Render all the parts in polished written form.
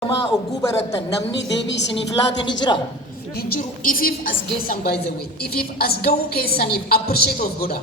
Ma oguu baratan namni deebii isiniif laate ni jira. Hinjiru if as geessan by the way. If as ga'uu keessaniif appreciate of godha.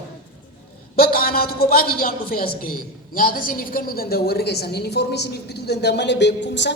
Bakka anaatu kophaa kiyyaan dhufee as ga'e. Nyaata isiniif kennuu danda'a warri keessan uniformii isiniif bituu danda'a malee beekumsa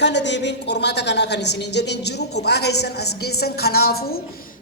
kana deebiin qormaata kanaa kan isiniin jedheen jiru kophaa keessan as geessan kanaafuu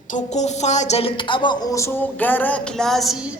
tokkoffaa jalqaba osoo gara kilaasii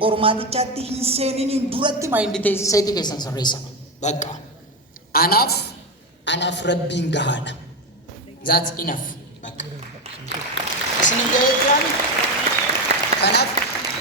qormaatichaatti hin seeniniin duratti maayindii seetii keessan sirreessan. Bakka anaaf rabbiin gahaadha. That's enough. Bakka isiniin ga'ee jiraan kanaaf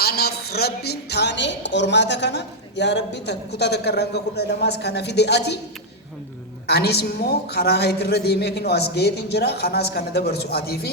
anaaf rabbiin taanee qormaata kana yaa rabbii kutaa takka irraa hanga 12 kana fide ati anis immoo karaa haytirra deemee kinoo as ga'eetiin jira kanaas kana dabarsu atii fi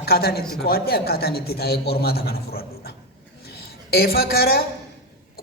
akkaataan itti qo'adde akkaataan itti taa'ee qormaata kana furadhuudha. Efa kara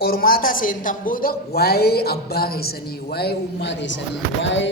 qormaata seentan booda waa'ee abbaa keessanii waa'ee ummaa keessanii waa'ee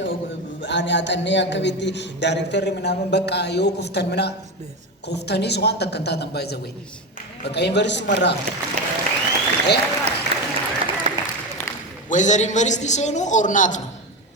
ani haxannee akkamitti daarektarri minaamin bakka yoo kuftan mina kuftaniis waan takkan taatan by the way bakka yuunivarsiitii marraa whether yuunivarsiitii seenuu or not no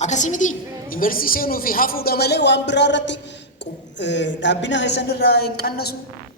akkasii miti yuunivarsiitii seenuu fi hafuudha malee waan biraa irratti dhaabbina keessanirraa hin qannasu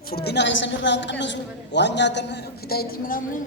furdina keessanirraa hin qannasu waan nyaatan fitaayitii minaamin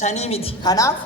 sanii miti. Kanaaf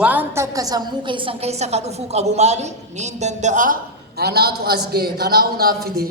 waan takka sammuu keessan keessa ka dhufuu qabu maali ni danda'a anaatu as ga'e kanaa'uu naaf fide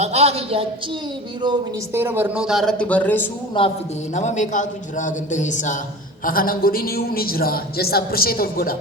maqaa kiyyachi biiroo ministeera barnootaa irratti barreessuu naaf fide nama meeqaatu jira ganda keessaa hakanan godhiniyyuu ni jira just appreciate of godha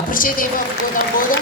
appreciate of godha booda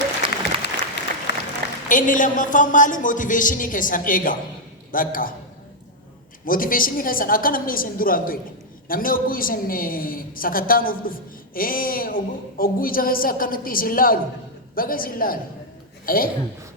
inni lammaffaan maali motivationii keessan eega bakka motivationii keessan akka namni isin duraan to'edha. Namni oguu isin sakattaan of dhufu oguu ija keessa akkanatti isin laalu baga isin laale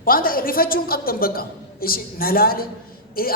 wanta rifachuun qabdan bakka isin na laale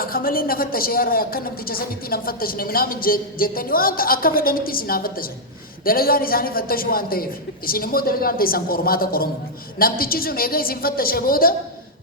akka malee na fattashe irraa akka namticha sanitti na fattashne minaamin jettanii wanta akka fedhanitti isin na fattashan dalagaan isaanii fattashu waan ta'eef isin immoo dalagaan teessan qormaata qoramu namtichi sun eega isin fattashe booda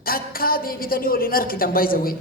takkaa deebitanii waliin harkitan by the way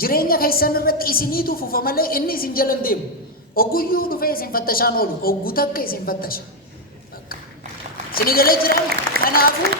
jireenya keessan irratti isiniitu fufa malee inni isin jalan deemu. Oguyyuu dhufee isin fattashaan oolu oguu takka isin fattasha. Sinigalee jiraan kanaafuu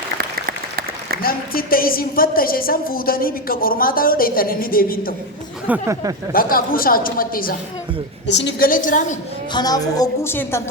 namticha isin fattashe san fuutanii bikka qormaataa yoo dheeytan inni deebiin ta'u. Bakka buusaa achumatti isa. Isiniif galee jiraami kanaafuu oguu seentan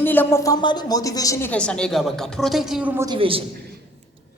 inni lammaffaan maali motivationii keessan eegaa bakka protect your motivation.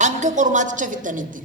Hanga qormaaticha fixxanitti.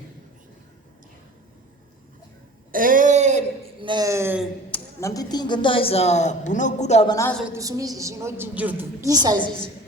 Namtitti ganda isa buna guddaa banaa sooti sunis isin wajjin jirtu isa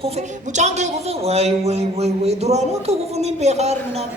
kufe mucaan kee kufe way duraanuu akka kufu ni beekaar minaan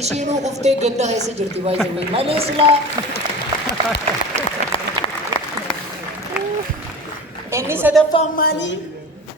isinuu kuftee ganda isa jirti baay'ee way malee silaa inni sadaffaan maali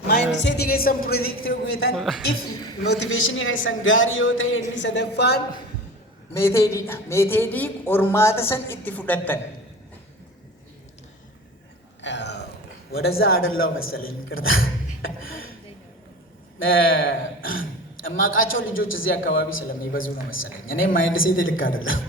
maayindiseetii keessan pirojektii hojjetan if motivationii keessan gaarii yoo ta'e inni sadaffaan meeteediidha. Meeteedii qormaata san itti fudhattan. ወደዛ አይደለም መሰለኝ ቅርታ እማቃቸው ልጆች እዚህ አካባቢ ስለሚበዙ ነው መሰለኝ እኔ ማይንድ ሴት ልክ አይደለም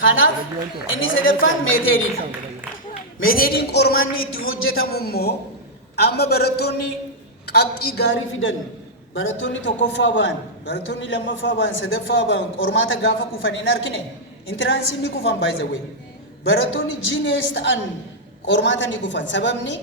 ካናፍ እኒ ሰደፋን ሜቴዲን ቆርማኒ ትሆጀተሙሞ አመ በረቶኒ ቀብጢ ጋሪ ፊደል በረቶኒ ተኮፋ ባን በረቶኒ ለመፋ ባን ሰደፋ ባን ቆርማታ ጋፋ ኩፈኔን አርኪኔ ኢንትራንሲኒ ኩፋን ባይዘዌ Barattoonni jinees ta'an qormaata ni gufan sababni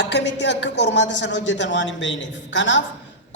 akkamitti akka qormaata san hojjetan waan hin beekneef kanaaf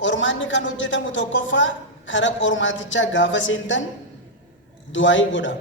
qormaanni kan hojjetamu tokkoffaa kara qormaatichaa gaafa seentan du'aayii godha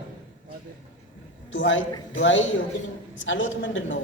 du'aayii yookiin ጸሎት ምንድን ነው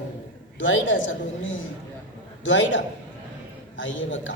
du'aayiidha ጸሎonni du'aayiidha ayyee bakka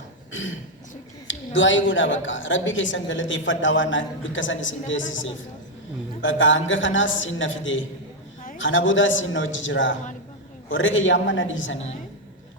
du'aayii godha bakka rabbi keessan galateeffadhaa waan bikka san isin geessiseef bakka hanga kanaas sin na fidee Kana boda sin hojii jira. Warri kiyyaamma na dhiisanii.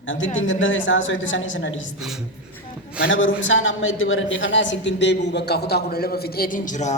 Namtitti ganda isaa soitu sanii sana dhiisti. Mana barumsaan amma itti baradhe kanaas ittiin deebi'u bakka kutaa 12 fixeetiin jira.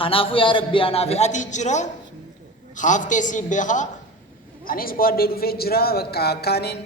Kanaafuu yaa Rabbi anaa fi ati jira. Haaftee si beeka. Anis boodee dhufee jira bakka akkaaniin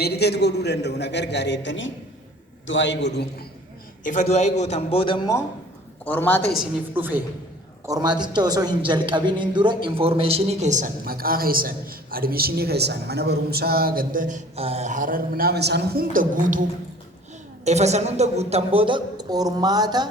mediteet godhuu danda'u na gargaareettanii du'aayii godhu. Ifa du'aayii gootan booda immoo qormaata isiniif dhufe. Qormaaticha osoo hin jalqabin dura informationii keessan maqaa keessan admissionii keessan mana barumsaa gadda harar minaamin san hunda guutuu Efasanunda guutan booda qormaata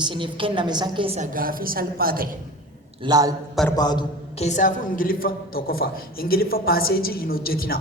isiniif kenname san keessaa gaafii salphaa ta'e laal barbaadu. Keessaafu Ingiliffa tokkoffaa. Ingiliffa paaseejii hin hojjetina.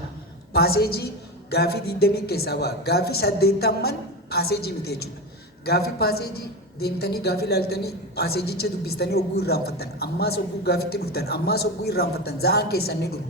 Paaseejii gaafii 20 keessaa ba'a. Gaafii 80 paaseejii miti jechuudha. Gaafii paaseejii deemtanii gaafii ilaaltanii paaseejicha dubbistanii ogguu irraanfattan. Ammaas ogguu gaafitti dhuftan. Ammaas ogguu irraanfattan. Za'aan keessan ni dhumu.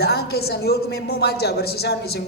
Za'aan keessan yoo dhume immoo maal jaa barsiisaan isin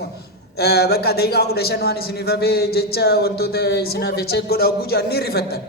bakka daqiiqaa 15 waan isiniif hafee jecha wantoota isinaaf jechee godha ogguu jaa ni rifattan.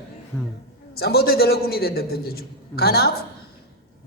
Sanboota dalaguu ni dadhabdan jechuudha. Kanaaf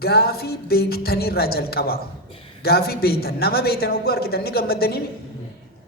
gaafii beektanii irraa jalqabaa. Gaafii beektan nama beektan ogguu argitan ni gammadanii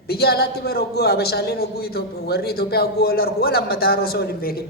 biyya alaatti bara ogguu Habashaaleen ogguu warri Itoophiyaa ogguu wal argu wal ammataa roosoo waliin beekin.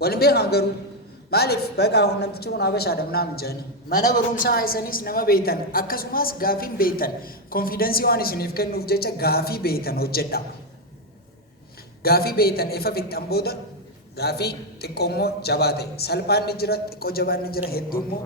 Waliin beekan garuu maaliif bakka namtichi kun Habashaadhaaf naam jaani. Mana barumsaa isanis nama beektan akkasumas gaafiin beektan konfidensii waan isiniif kennuuf jecha gaafii beektan hojjedha. Gaafii beektan efa fixxan booda gaafii xiqqoo immoo jabaa ta'e salphaan ni jira xiqqoo jabaan ni jira hedduu immoo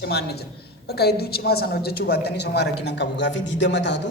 cimaan ni jira. Bakka hedduu cimaa sana hojjechuu baattanii somaa rakkinaan qabu gaafii 20 taatu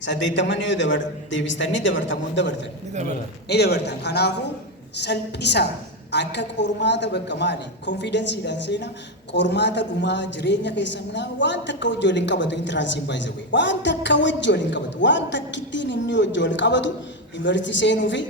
80 yoo deebistan ni dabartamoo dabartan. Ni dabartan. Kanaafuu salphisaa akka qormaata bakka maali konfidensiidhaan seenaa qormaata dhumaa jireenya keessanaa waan takka wajji waliin qabatu intiraansiin baay'isa bu'e. Waan takka wajji waliin qabatu waan takkittiin inni wajji waliin qabatu yuunivarsiitii seenuu fi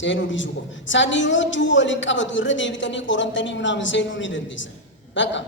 seenuu dhiisuu qofa. Sanii hojii waliin qabatu irra deebitanii qoramtanii ምናምን seenuu ni dandeessan. Bakka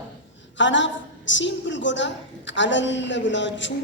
kanaaf simple godhaa qalalla bilaachuu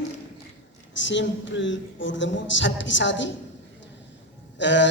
simple ordamoo salphisaati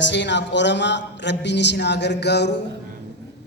seenaa qoramaa rabbiin isin haa gargaaru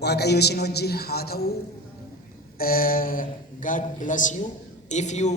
waaqayyo isin wajji haa ta'u. God bless you. If you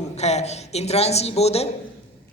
intraansii booda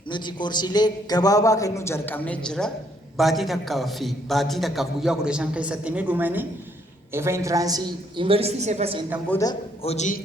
nuti koorsiilee gabaabaa kennuu jalqabnee jira. Baatii takkaaf guyyaa 15 keessatti ni dhumanii efa intraansii yuunivarsiitii seefa seentan booda hojii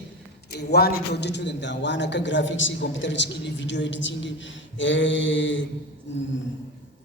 waan itti hojjechuu danda'an waan akka giraafiksii, kompiitara iskilii, viidiyoo editingii,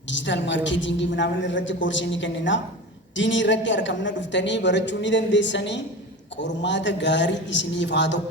digital marketingii ምናምን irratti koorsii ni kennina. Diinii irratti argamna dhuftanii barachuu ni dandeessanii qormaata gaarii isiniif haa ta'u.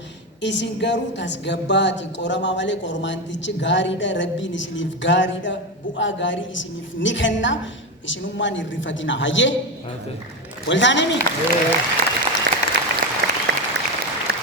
Isin garuu tasgabbaati qoramaa malee qormaantichi gaariidha rabbiin isiniif gaariidha bu'aa gaarii isiniif ni kenna isinummaan hin rifatina hayyee waltaanimi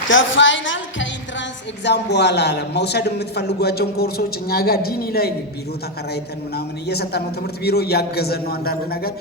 The final ከኢንትራንስ ኤግዛም በኋላ መውሰድ የምትፈልጓቸውን ኮርሶች እኛ ጋር ዲኒ ላይ ቢሮ ተከራይተን ምናምን እየሰጠን ነው። ትምህርት ቢሮ እያገዘን ነው። አንዳንድ ነገር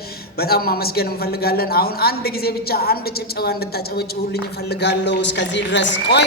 በጣም ማመስገን እንፈልጋለን። አሁን አንድ ጊዜ ብቻ አንድ ጭብጨባ እንድታጨበጭቡልኝ እፈልጋለሁ። እስከዚህ ድረስ ቆይ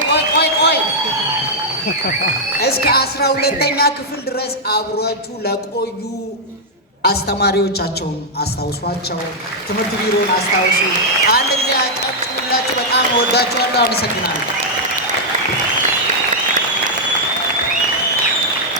እስከ 12ኛ ክፍል ድረስ አብሯችሁ ለቆዩ አስተማሪዎቻቸውን አስታውሷቸው። ትምህርት ቢሮን አስታውሱ። አንድ ጊዜ አጨብጭቡላችሁ። በጣም ወዳችኋለሁ። አመሰግናለሁ።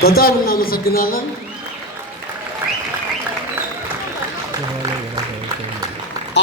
በጣም እናመሰግናለን።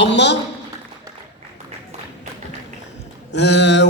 አማ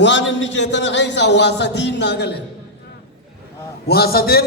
ዋን እንጀተነ ኸይሳ ዋሰዲን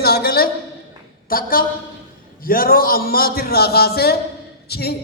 ናገለ ተካ yeroo ammaatirraa kaasee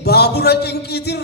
baabura cinqiitirraa